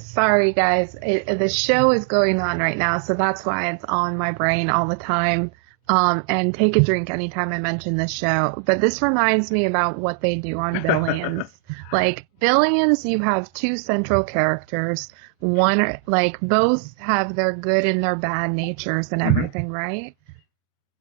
Sorry, guys. The show is going on right now, so that's why it's on my brain all the time. And take a drink anytime I mention this show. But this reminds me about what they do on Billions. Like, Billions, you have two central characters. One, like, both have their good and their bad natures and everything, right?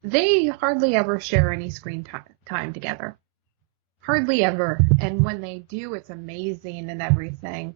They hardly ever share any screen time together. Hardly ever. And when they do, it's amazing and everything.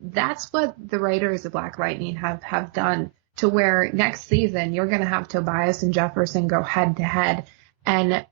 That's what the writers of Black Lightning have done, to where next season you're going to have Tobias and Jefferson go head to head, and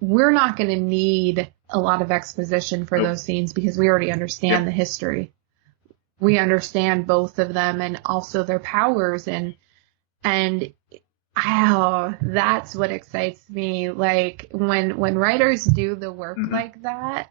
we're not going to need a lot of exposition for those scenes because we already understand the history. We understand both of them and also their powers and that's what excites me. Like when writers do the work like that,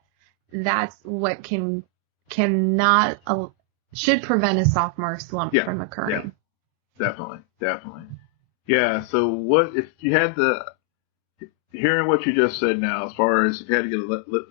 that's what should prevent a sophomore slump from occurring. Yeah, definitely. Yeah. So what if you had hearing what you just said now, as far as if you had to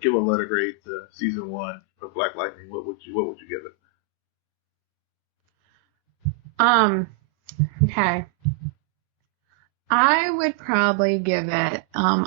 give a letter grade to season 1 of Black Lightning, what would you give it? Okay. I would probably give it, I'm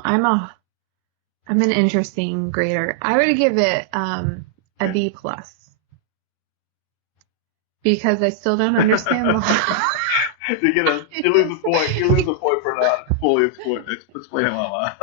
an interesting grader. I would give it, a B+. Because I still don't understand you lose a point. You lose a point for not fully explaining Lala.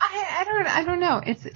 I don't know. It's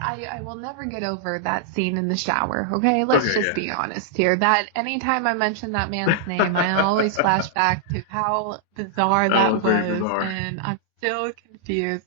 I will never get over that scene in the shower. Okay, let's be honest here. That anytime I mention that man's name, I always flash back to how bizarre that was, bizarre. And I'm still confused.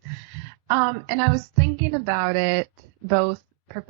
And I was thinking about it both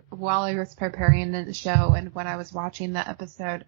while I was preparing the show and when I was watching the episode.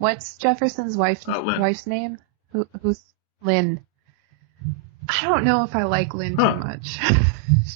What's Jefferson's wife's name? Who's Lynn? I don't know if I like Lynn too much.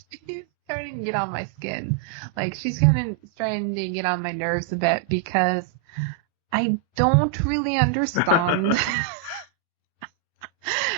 She's starting to get on my skin. Like, she's kind of starting to get on my nerves a bit because I don't really understand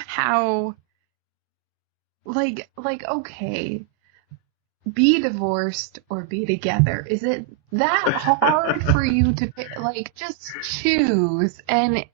how, okay, be divorced or be together. Is it that hard for you to pick? Just choose and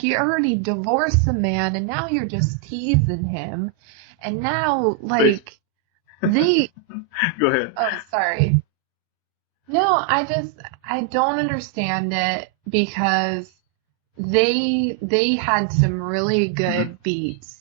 you already divorced a man and now you're just teasing him and now they go ahead. Oh, sorry. No, I don't understand it because they had some really good beats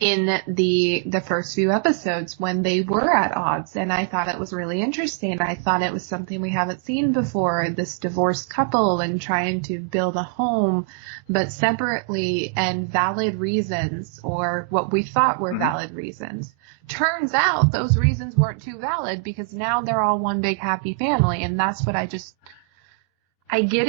in the first few episodes when they were at odds, and I thought it was really interesting. I thought it was something we haven't seen before, this divorced couple and trying to build a home, but separately and valid reasons, or what we thought were valid reasons. Turns out those reasons weren't too valid because now they're all one big happy family, and that's what I get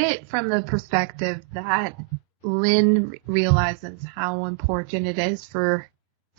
it from the perspective that Lynn realizes how important it is for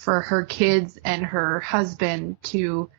her kids and her husband to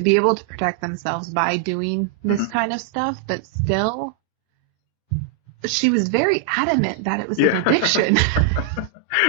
be able to protect themselves by doing this kind of stuff, but still, she was very adamant that it was an addiction.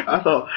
I thought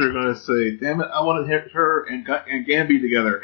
you were going to say, "Damn it, I wanted her and Gamby together."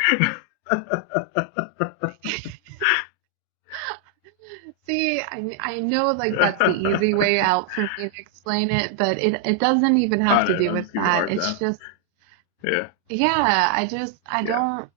See, I know that's the easy way out for me to explain it, but it doesn't even have to do with that. It's just. Yeah, I don't.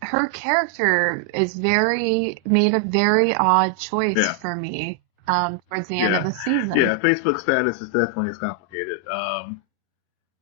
Her character made a very odd choice for me towards the end of the season. Yeah, Facebook status is definitely as complicated.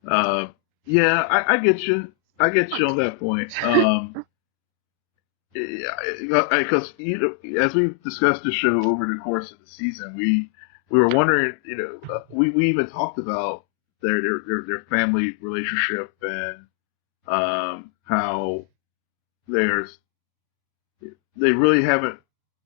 I get you. I get you on that point. Because as we've discussed the show over the course of the season, we were wondering, we even talked about their family relationship and how they really haven't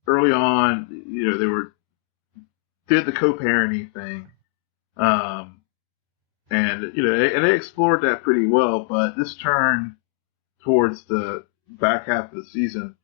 early on, did the co-parenting thing, and they explored that pretty well, but this turn towards the back half of the season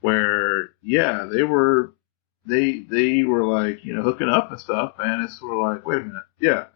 where they were like hooking up and stuff, and it's sort of like, wait a minute,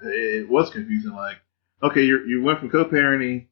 it was confusing. Like, okay, you went from co-parenting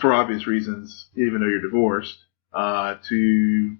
for obvious reasons, even though you're divorced, to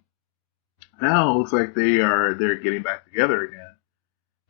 now it looks like they're getting back together again,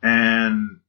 and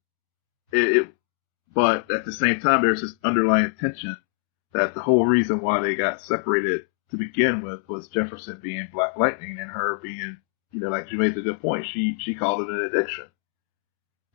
but at the same time there's this underlying tension that the whole reason why they got separated to begin with was Jefferson being Black Lightning and her being, like you made the good point, she called it an addiction.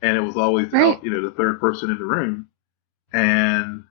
And it was always the third person in the room. And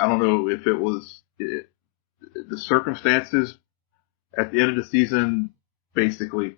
I don't know if it was the circumstances at the end of the season basically,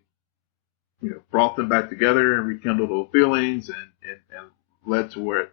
brought them back together and rekindled those feelings and led to where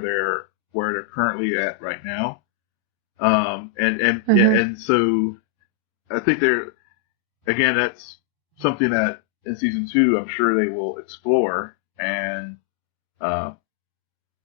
they're currently at right now. And so I think that's something that in season 2, I'm sure they will explore and,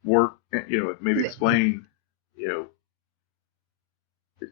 work, maybe explain,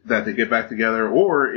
that they get back together, or,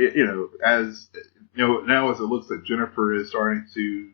as, now as it looks like Jennifer is starting to,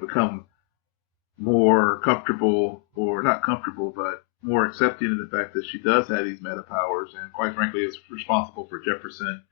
become more comfortable, or not comfortable, but more accepting of the fact that she does have these meta powers, and quite frankly is responsible for Jefferson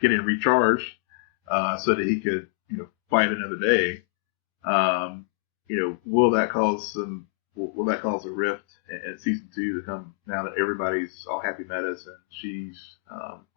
getting recharged, so that he could, fight another day. Will that cause a rift in season 2 to come now that everybody's all happy metas and she's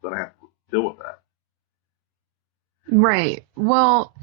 going to have to deal with that? Right. Well,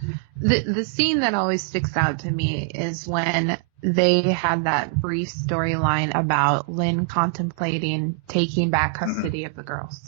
the scene that always sticks out to me is when they had that brief storyline about Lynn contemplating taking back custody of the girls.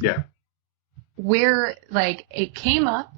Yeah. Where, like, it came up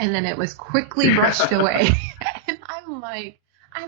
and then it was quickly brushed away. And I'm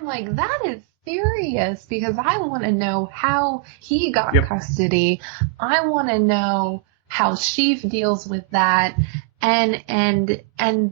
like, that is serious, because I want to know how he got custody. I want to know how Sheaf deals with that. And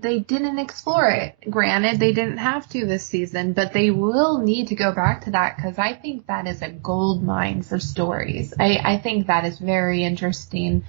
they didn't explore it. Granted, they didn't have to this season, but they will need to go back to that, because I think that is a gold mine for stories. I think that is very interesting,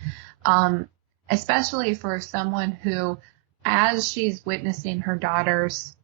especially for someone who, as she's witnessing her daughters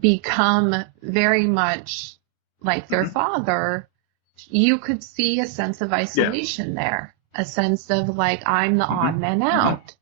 become very much like their father, you could see a sense of isolation there, a sense of like, I'm the odd man out.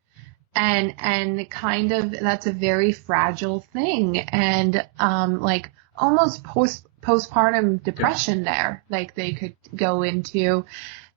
And kind of, that's a very fragile thing. And, like almost postpartum depression there, like they could go into.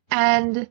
And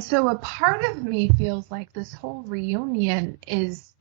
so a part of me feels like this whole reunion is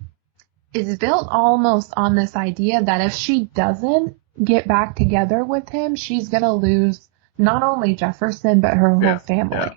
built almost on this idea that if she doesn't get back together with him, she's going to lose not only Jefferson, but her whole family. Yeah.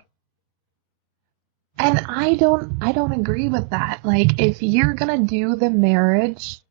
And I don't agree with that. Like, if you're gonna do the marriage,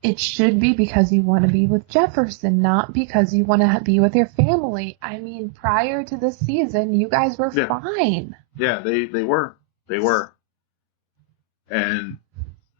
it should be because you want to be with Jefferson, not because you want to be with your family. I mean, prior to this season, you guys were fine. Yeah, they were. They were. And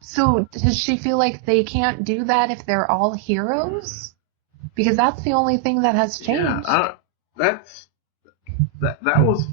so does she feel like they can't do that if they're all heroes? Because that's the only thing that has changed. Yeah, that was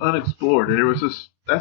unexplored, and there was just there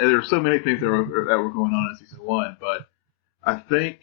were so many things that were going on in season 1, but I think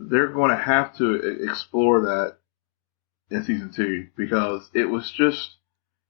they're going to have to explore that in season 2, because it was just,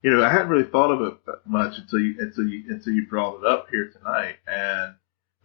I hadn't really thought of it much until you brought it up here tonight, and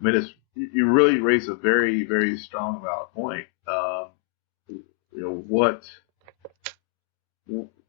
I mean, you really raised a very, very strong valid point.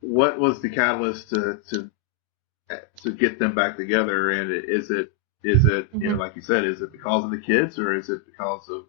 What was the catalyst to get them back together? And is it like you said, is it because of the kids, or is it because of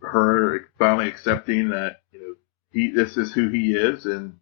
her finally accepting that this is who he is, and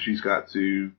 she's got to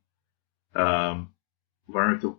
learn to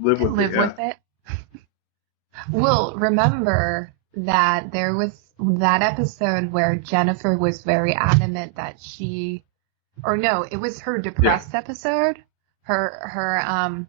live with it. Well, remember that there was that episode where Jennifer was very adamant that it was her depressed epised her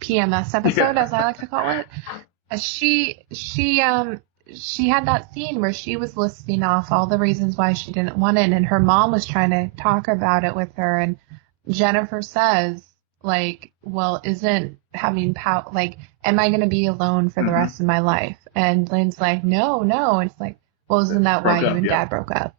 PMS episode, as I like to call it. She had that scene where she was listing off all the reasons why she didn't want it, and her mom was trying to talk about it with her, and Jennifer says, like, well, isn't having like, am I going to be alone for the rest of my life? And Lynn's like, no. And it's like, well, isn't that why you and Dad broke up?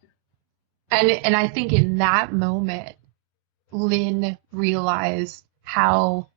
And I think in that moment, Lynn realized how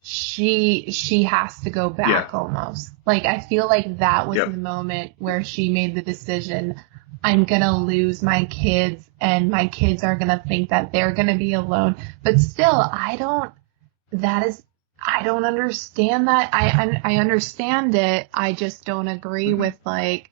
she has to go back almost. Like, I feel like that was the moment where she made the decision, I'm going to lose my kids, and my kids are going to think that they're going to be alone. But still, I don't understand that. I understand it. I just don't agree with, like,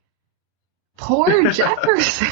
poor Jefferson.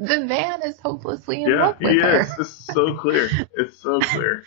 The man is hopelessly in love with her. Yeah, it's so clear. It's so clear.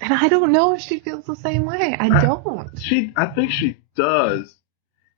And I don't know if she feels the same way. I don't. I think she does.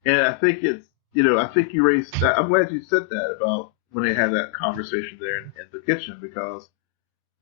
And I think it's, I think you raised that. I'm glad you said that about when they had that conversation there in the kitchen, because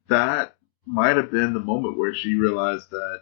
that might have been the moment where she realized that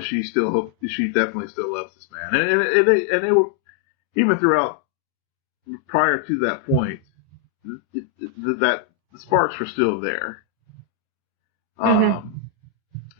she definitely still loves this man, and they were, even throughout prior to that point, that the sparks were still there. But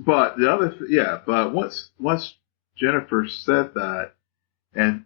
but once Jennifer said that and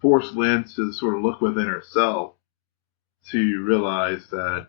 forced Lynn to sort of look within herself to realize that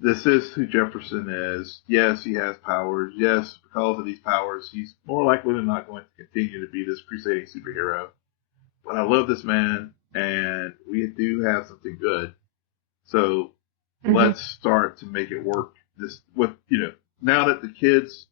this is who Jefferson is. Yes, he has powers. Yes, because of these powers, he's more likely than not going to continue to be this crusading superhero. But I love this man, and we do have something good. So let's start to make it work. This with now that the kids'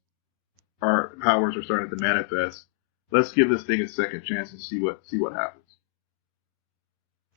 powers are starting to manifest, let's give this thing a second chance and see what happens.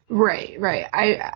Right. I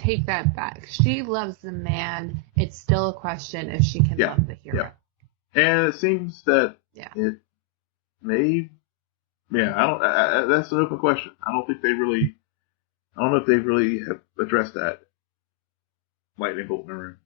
take that back. She loves the man. It's still a question if she can love the hero. Yeah. And it seems that it may. Yeah, that's an open question. I don't know if they really have addressed that. Lightning bolt in the room.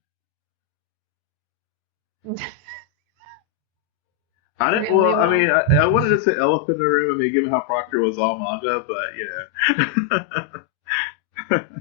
I didn't. Really well, I mean, I wanted to say elephant in the room. I mean, given how Proctor was all manga, but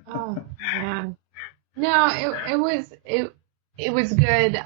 Oh man, no, it was good.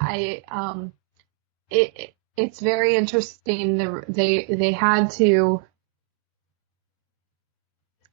It's very interesting. They had to.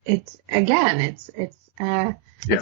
It's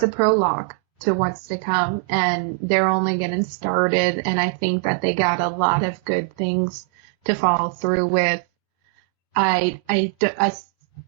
a prologue to what's to come, and they're only getting started. And I think that they got a lot of good things to follow through with.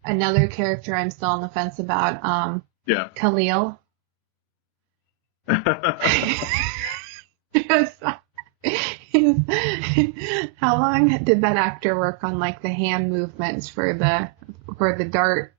Another character I'm still on the fence about. Khalil. How long did that actor work on like the hand movements for the dart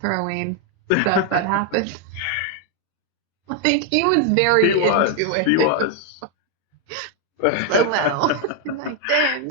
throwing stuff that happened? Like he was into it. He was. So well. Like, damn.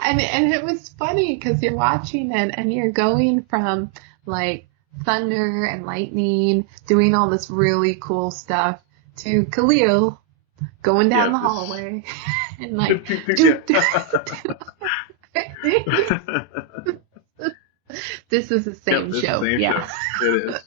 And it was funny because you're watching it and you're going from like thunder and lightning, doing all this really cool stuff, to Khalil going down the hallway and like this is the same show. Show. It is.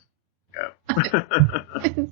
Yeah.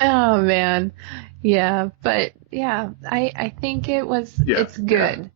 Oh man. Yeah, but yeah, I think it's good.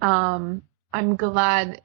I'm glad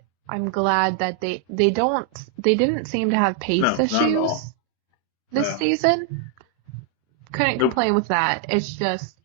that they didn't seem to have pace issues this season. Couldn't complain with that. It's just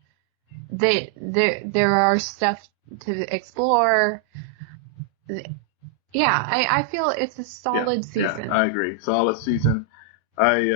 there are stuff to explore. Yeah, I feel it's a solid season. Yeah, I agree. Solid season. I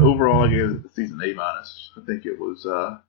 overall I gave it the season A-. I think it was a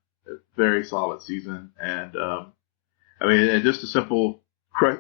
very solid season, and I mean, and just the simple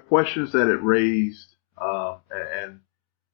questions that it raised, and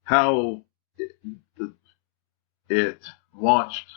how it launched,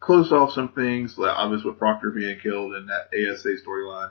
closed off some things, like obviously with Proctor being killed in that ASA storyline.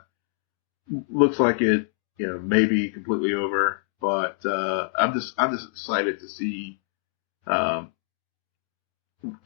Looks like it, may be completely over, but I'm just excited to see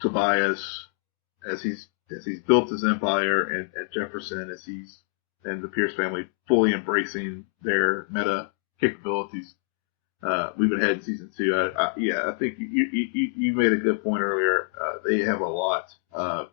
Tobias as he's built his empire, and Jefferson and the Pierce family fully embracing their meta capabilities. Moving ahead in season 2, I think you made a good point earlier. They have a lot of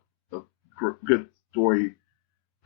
good story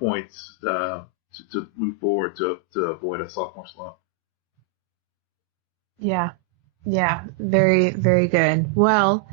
points to move forward to avoid a sophomore slump. Yeah, very, very good. Well,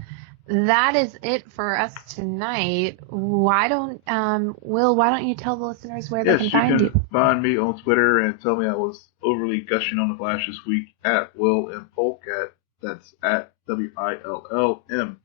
that is it for us tonight. Why don't you tell the listeners where they can find you? Yes, you can find me on Twitter and tell me I was overly gushing on the Flash this week at Will M. Polk. That's at WILLMPOLK.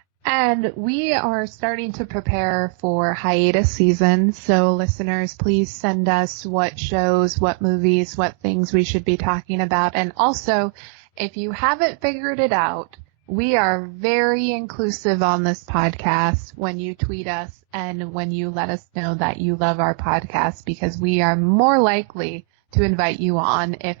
And we are starting to prepare for hiatus season, so listeners, please send us what shows, what movies, what things we should be talking about. And also, if you haven't figured it out, we are very inclusive on this podcast when you tweet us and when you let us know that you love our podcast, because we are more likely to invite you on if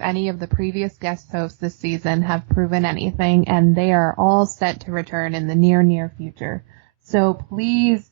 any of the previous guest hosts this season have proven anything, and they are all set to return in the near future. So please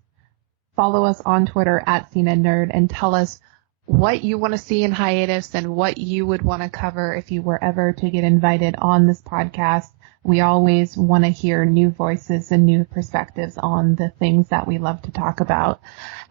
follow us on Twitter at CNN Nerd and tell us what you want to see in hiatus and what you would want to cover if you were ever to get invited on this podcast. We always want to hear new voices and new perspectives on the things that we love to talk about.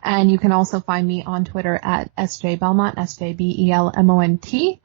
And you can also find me on Twitter at SJBelmont, SJBELMONT.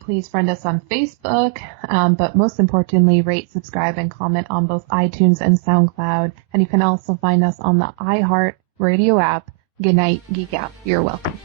Please friend us on Facebook, but most importantly, rate, subscribe, and comment on both iTunes and SoundCloud. And you can also find us on the iHeart Radio app. Good night, Geek Out. You're welcome.